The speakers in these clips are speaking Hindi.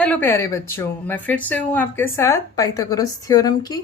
हेलो प्यारे बच्चों, मैं फिर से हूँ आपके साथ पाइथागोरस थ्योरम की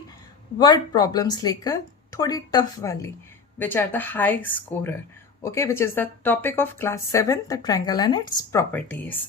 वर्ड प्रॉब्लम्स लेकर, थोड़ी टफ वाली, which are the high scorer, okay, which is the topic of class 7, the triangle and its properties.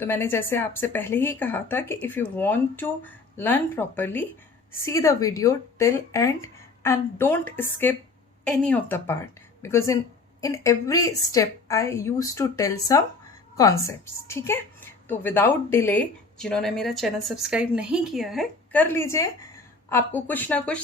तो मैंने जैसे आपसे पहले ही कहा था कि if you want to learn properly, see the video till and don't skip any of the part, because in every step I used to tell some concepts. ठीक है, तो विदाउट डिले जिन्होंने मेरा चैनल सब्सक्राइब नहीं किया है कर लीजिए, आपको कुछ ना कुछ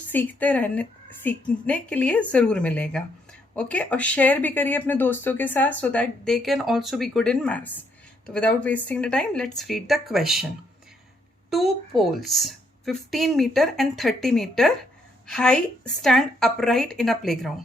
सीखने के लिए ज़रूर मिलेगा। ओके, और शेयर भी करिए अपने दोस्तों के साथ so that they can also be good in maths. तो without wasting the time, let's read the question. 2 poles 15 meter and 30 meter high stand upright in a playground।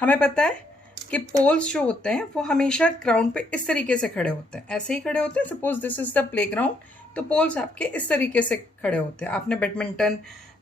हमें पता है कि पोल्स जो होते हैं वो हमेशा ग्राउंड पे इस तरीके से खड़े होते हैं, ऐसे ही खड़े होते हैं। Suppose this is the playground, तो पोल्स आपके इस तरीके से खड़े होते हैं। आपने बैडमिंटन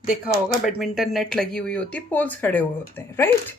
देखा होगा, बैडमिंटन नेट लगी हुई होती है, पोल्स खड़े हुए होते हैं, राइट।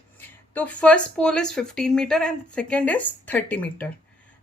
तो first pole is 15 metre and second is 30 metre.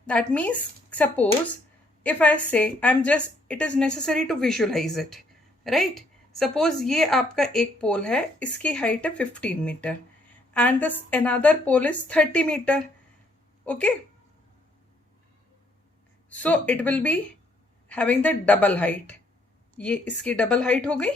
That means suppose if I say I'm just, it is necessary to visualize it, right? Suppose ये आपका एक पोल है, इसकी हाइट है 15 metre and this another pole is 30 meter, okay? So it will be having the double height। ये इसकी डबल हाइट हो गई,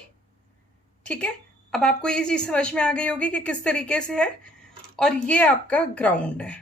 ठीक है। अब आपको ये चीज़ समझ में आ गई होगी कि किस तरीके से है। और ये आपका ग्राउंड है,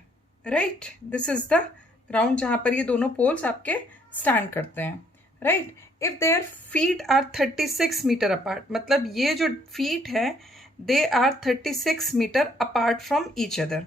right. This is the ground जहाँ पर ये दोनों पोल्स आपके स्टैंड करते हैं, right. If their feet are 36 metre apart, मतलब ये जो फीट है they are 36 metre apart from each other.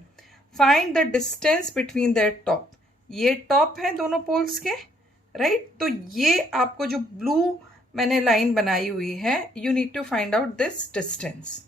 Find the distance between their top. ये टॉप है दोनों पोल्स के, राइट। तो ये आपको जो ब्लू मैंने लाइन बनाई हुई है, you need to find out this distance.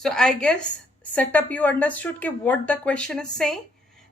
So I guess setup you understood कि what the question is saying.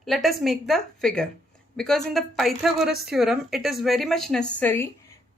Let us make the figure, because in the Pythagoras theorem it is very much necessary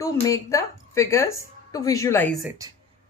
to make the figures to visualize it,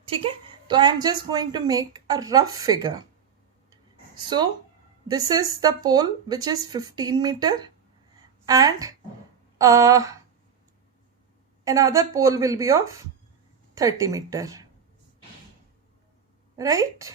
ठीक है। तो I am just going to make a rough figure. So this is the pole which is 15 meter and another pole will be of 30 meter, right.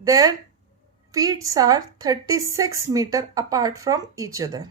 Their feet are 36 meter apart from each other.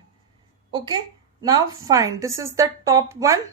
Okay, now find, this is the top one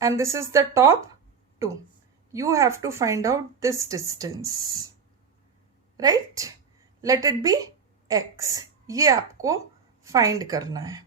and this is the top two. You have to find out this distance, right. Let it be x, ये आपको फाइंड करना है,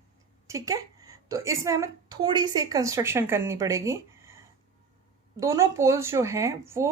ठीक है। तो इसमें हमें थोड़ी सी कंस्ट्रक्शन करनी पड़ेगी। दोनों पोल्स जो हैं वो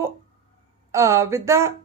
with the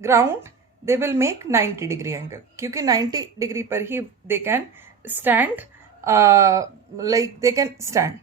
ground they will make 90 degree angle, क्योंकि 90 डिग्री पर ही they can stand, like they can stand.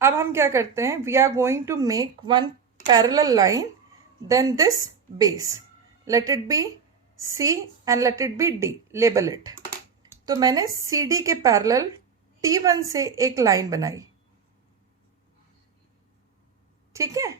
अब हम क्या करते हैं, we are going to make one parallel line, then this base, let it be C and let it be D, label it. तो मैंने सी डी के पैरेलल T1 से एक लाइन बनाई, ठीक है।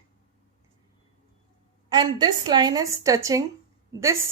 And this line is touching this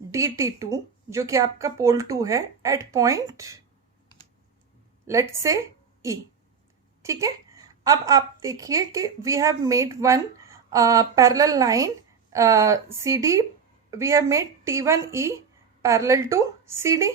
DT2 जो कि आपका पोल 2 है, at point let say E, ठीक है। अब आप देखिए कि we have made one parallel line CD, we have made T1E parallel to CD,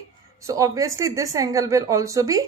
so obviously this angle will also be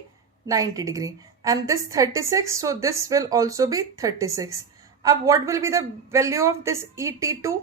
90 degree and this 36, so this will also be 36. अब what will be the value of this ET2,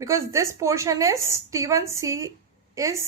because this portion is T1C is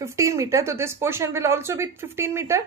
15 meter, so this portion will also be 15 meter,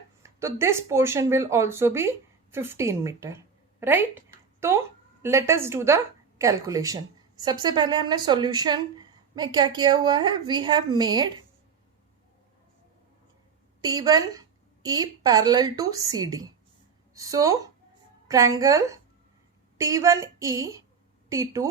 so this portion will also be 15 meter, right. तो let us do the calculation. सबसे पहले हमने solution में क्या किया हुआ है, we have made T1E parallel to CD, so triangle T1E T2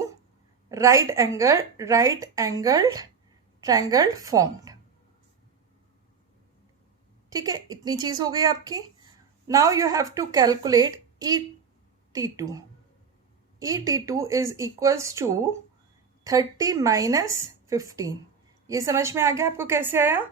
right angled triangle formed, ठीक है। इतनी चीज हो गई आपकी। Now you have to calculate ET2। ET2 is equals to 30 minus 15। ये समझ में आ गया आपको कैसे आया।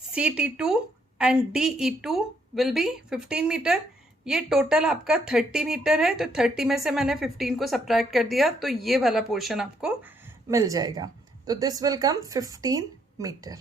CT2 and DE2 will be 15 meter, ये टोटल आपका 30 मीटर है, तो 30 में से मैंने 15 को सब्ट्रैक्ट कर दिया, तो ये वाला पोर्शन आपको मिल जाएगा. तो this will come 15 metre.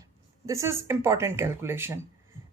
This is important calculation.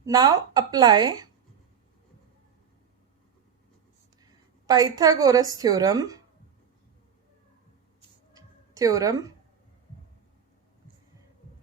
Now apply Pythagoras theorem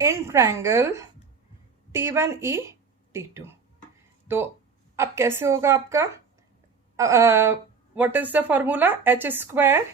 in triangle T1E T2. तो अब कैसे होगा आपका? what is the formula? H square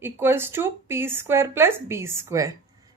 equals to P square plus B square.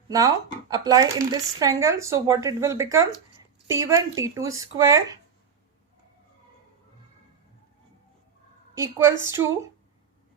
Now apply in this triangle. So what it will become? T1 T2 square equals to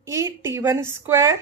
E T1 square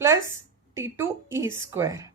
plus T2 E square.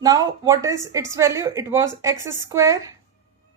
Now what is its value? It was x square.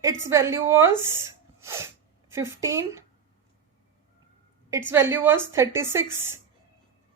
Its value was 15. Its value was 36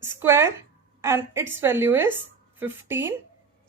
square and its value is 15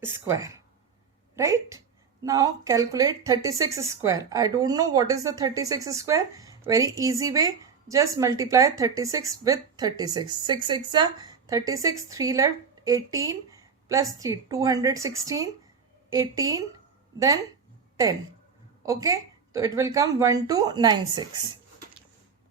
square. Right? Now calculate 36 square. I don't know what is the 36 square. Very easy way. Just multiply 36 with 36. 6 6 are 36. 3 left. 18 plus 3. 216. 18. Then 10. Okay. So it will come 1296.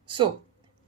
So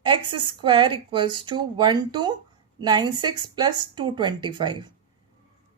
x square equals to 1296 plus 225.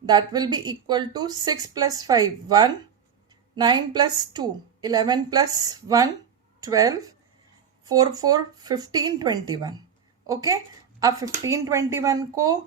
That will be equal to 6 plus 5, 1, 9 plus 2, 11 plus 1, 12, 4, 4, 15, 21. Okay. अब 15, 21 को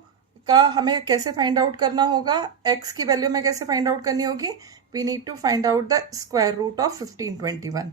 का हमें कैसे फाइंड आउट करना होगा? x की वैल्यू में कैसे फाइंड आउट करनी होगी? We need to find out the square root of 15, 21.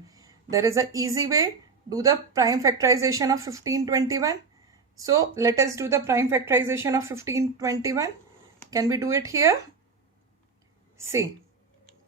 There is a easy way. Do the prime factorization of 15, 21. So let us do the prime factorization of 15, 21. Can we do it here? See,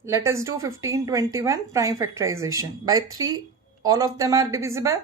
let us do 15, 21 prime factorization. By 3, all of them are divisible.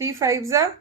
3 5s are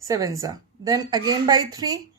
7s are. Then again by 3,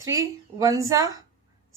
3 1s are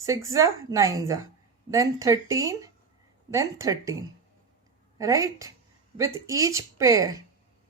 6s are 9s are. Then 13, then 13. Right? With each pair,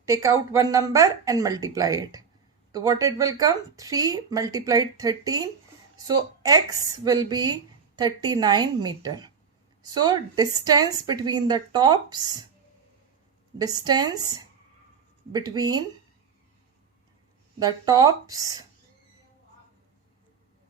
take out one number and multiply it. So what it will come? 3 multiplied 13. So x will be 39 meter. So distance between the tops,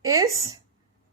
is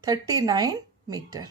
39 meter.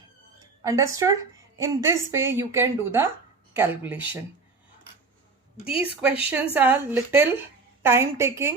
Understood? In this way you can do the calculation. These questions are little time taking.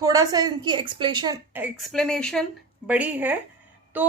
थोड़ा सा इनकी explanation बड़ी है, तो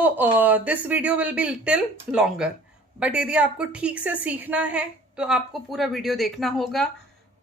this video will be little longer. But यदि आपको ठीक से सीखना है तो आपको पूरा वीडियो देखना होगा,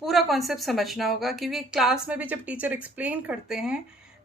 पूरा कॉन्सेप्ट समझना होगा, क्योंकि क्लास में भी जब टीचर एक्सप्लेन करते हैं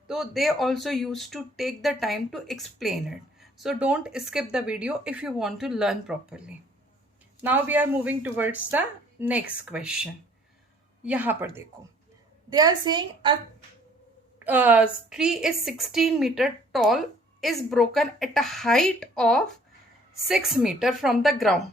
तो they also used to take the time to explain it. So don't skip the video if you want to learn properly. Now we are moving towards the next question. यहाँ पर देखो, they are saying a tree is 16 meter tall is broken at a height of 6 meter from the ground.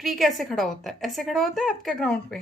Tree कैसे खड़ा होता है? ऐसे खड़ा होता है आपके ग्राउंड पे.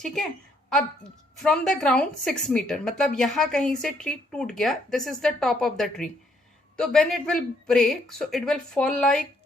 ठीक है. अब फ्रॉम द ग्राउंड 6 मीटर, मतलब यहाँ कहीं से ट्री टूट गया. This is the top of the tree. तो when it will break, so it will fall like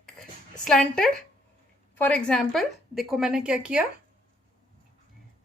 slanted. For example देखो मैंने क्या किया.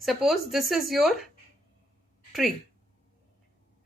Suppose this is your tree,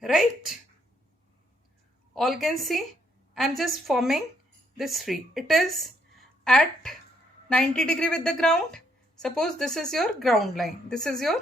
right? All can see. I'm just forming this tree. It is at 90 degree with the ground. Suppose this is your ground line. This is your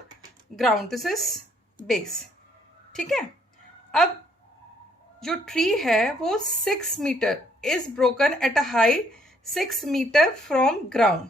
ground. This is base. ठीक है. अब जो ट्री है वो 6 metre is broken at a height 6 meter from ground.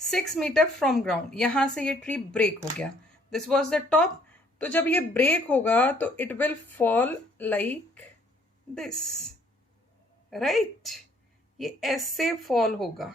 6 metre from ground. यहाँ से ये ट्री ब्रेक हो गया. This was the top. तो जब ये ब्रेक होगा तो it will fall like this. Right? ये ऐसे फॉल होगा.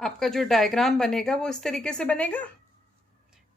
आपका जो डायग्राम बनेगा वो इस तरीके से बनेगा.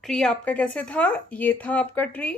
ट्री आपका कैसे था? ये था आपका ट्री,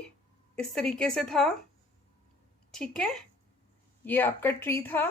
इस तरीके से था. ठीक है. ये आपका ट्री था.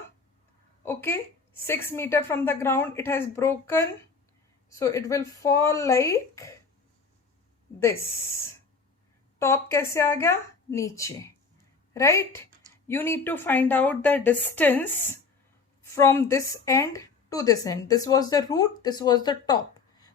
Okay. 6 meter from the ground it has broken. So it will fall like this. Top कैसे आ गया, नीचे, right. You need to find out the distance from this end to this end. This was the root, this was the top.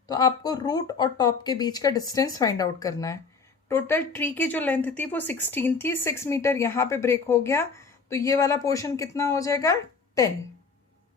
तो आपको रूट और टॉप के बीच का डिस्टेंस फाइंड आउट करना है. टोटल ट्री की जो लेंथ थी वो 16 थी. 6 मीटर यहाँ पे ब्रेक हो गया, तो ये वाला पोर्शन कितना हो जाएगा, 10,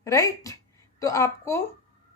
राइट. तो आपको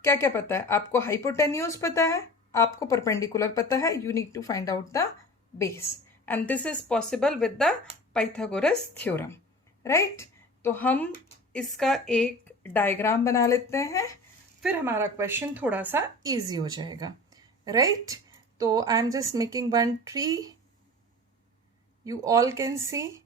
क्या क्या पता है, आपको हाइपोटेन्यूज पता है, आपको परपेंडिकुलर पता है. You need to find out the base and this is possible with the Pythagoras theorem, right. तो हम इसका एक डायग्राम बना लेते हैं, फिर हमारा क्वेश्चन थोड़ा सा इजी हो जाएगा, राइट. तो I am just making one tree. You all can see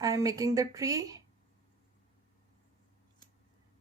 I am making the tree.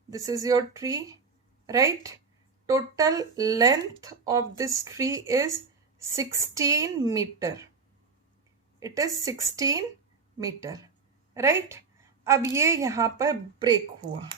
This is your tree, right? Total length of this tree is 16 meter. It is 16 meter, right? अब ये यहाँ पर break हुआ.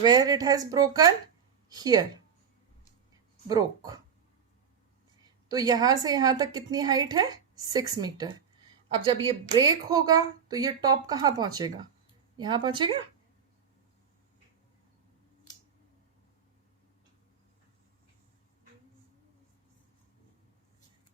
Where it has broken? Here. Broke. तो यहाँ से यहाँ तक कितनी हाइट है, 6 मीटर. अब जब ये ब्रेक होगा तो ये टॉप कहाँ पहुँचेगा, यहाँ पहुँचेगा.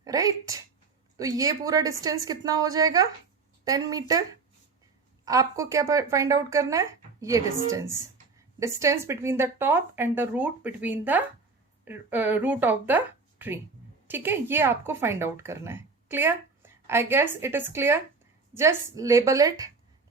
राइट. तो ये पूरा डिस्टेंस कितना हो जाएगा, 10 मीटर. आपको क्या फाइंड आउट करना है, ये distance between the top and the root between the root of the tree. ठीक है, ये आपको फाइंड आउट करना है. Clear, I guess it is clear. Just label it.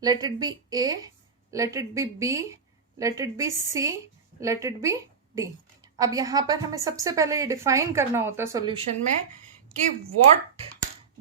Let it be A, let it be B, let it be C, let it be D. अब यहाँ पर हमें सबसे पहले ये डिफाइन करना होता है सॉल्यूशन में कि what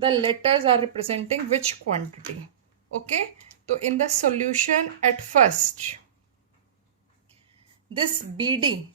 the letters are representing which quantity. Okay, तो in the solution at first this BD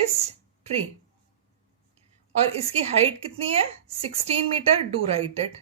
is tree और इसकी हाइट कितनी है, 16 metre. Do write it.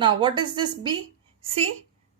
Now what is this BC?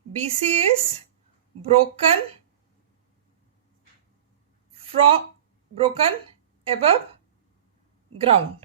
BC is broken above ground.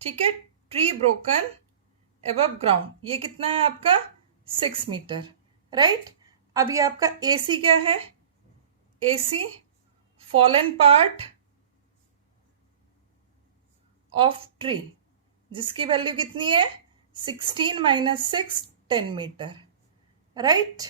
ठीक है, ट्री ब्रोकन एबव ग्राउंड. ये कितना है आपका, 6 मीटर, राइट. अब ये आपका AC क्या है, AC fallen part of tree, जिसकी वैल्यू कितनी है, 16 माइनस 6, 10 मीटर, राइट.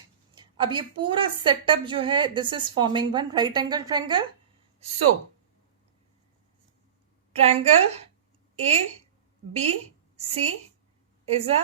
अब ये पूरा सेटअप जो है, this is forming one right angle triangle. So triangle ABC is a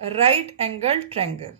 right angled triangle.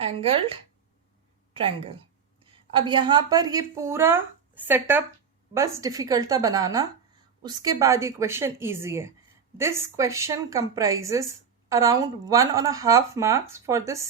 Angled triangle. अब यहाँ पर ये पूरा सेटअप बस डिफिकल्ट था बनाना, उसके बाद ये क्वेश्चन इजी है. This question comprises around 1.5 marks for this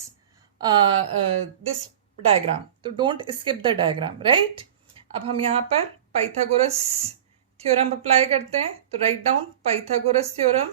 diagram. तो don't skip the diagram, right. अब हम यहाँ पर पाइथागोरस थ्योरम अप्लाई करते हैं. तो write down Pythagoras theorem.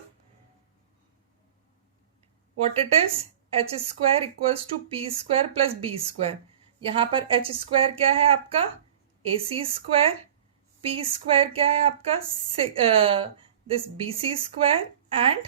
What it is, h square equals to p square plus b square. यहाँ पर h स्क्वायर क्या है आपका, AC स्क्वायर. p स्क्वायर क्या है आपका, this BC square and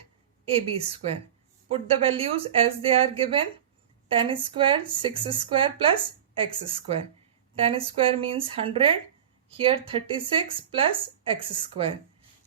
AB square. Put the values as they are given. 10 square, 6 square plus x square. 10 square means 100. Here 36 plus x square.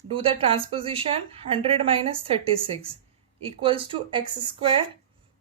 Do the transposition. 100 minus 36 equals to x square.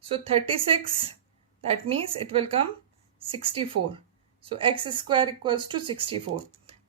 So 36, that means it will come 64. So x square equals to 64.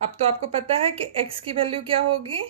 अब तो आपको पता है कि x की वैल्यू क्या होगी,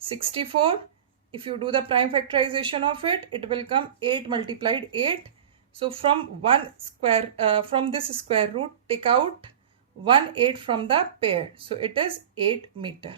64. If you do the prime factorization of it, it will come 8 multiplied 8. So from from this square root, take out 1/8 from the pair. So it is 8 meter,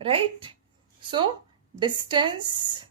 right. So distance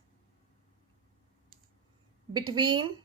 between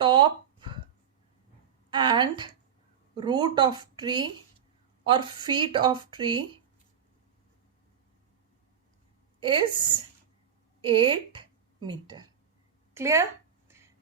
top and root of tree or feet of tree is 8 meter. Clear?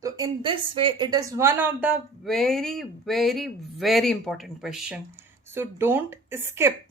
So in this way, it is one of the very important question. So don't skip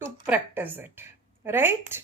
to practice it. Right?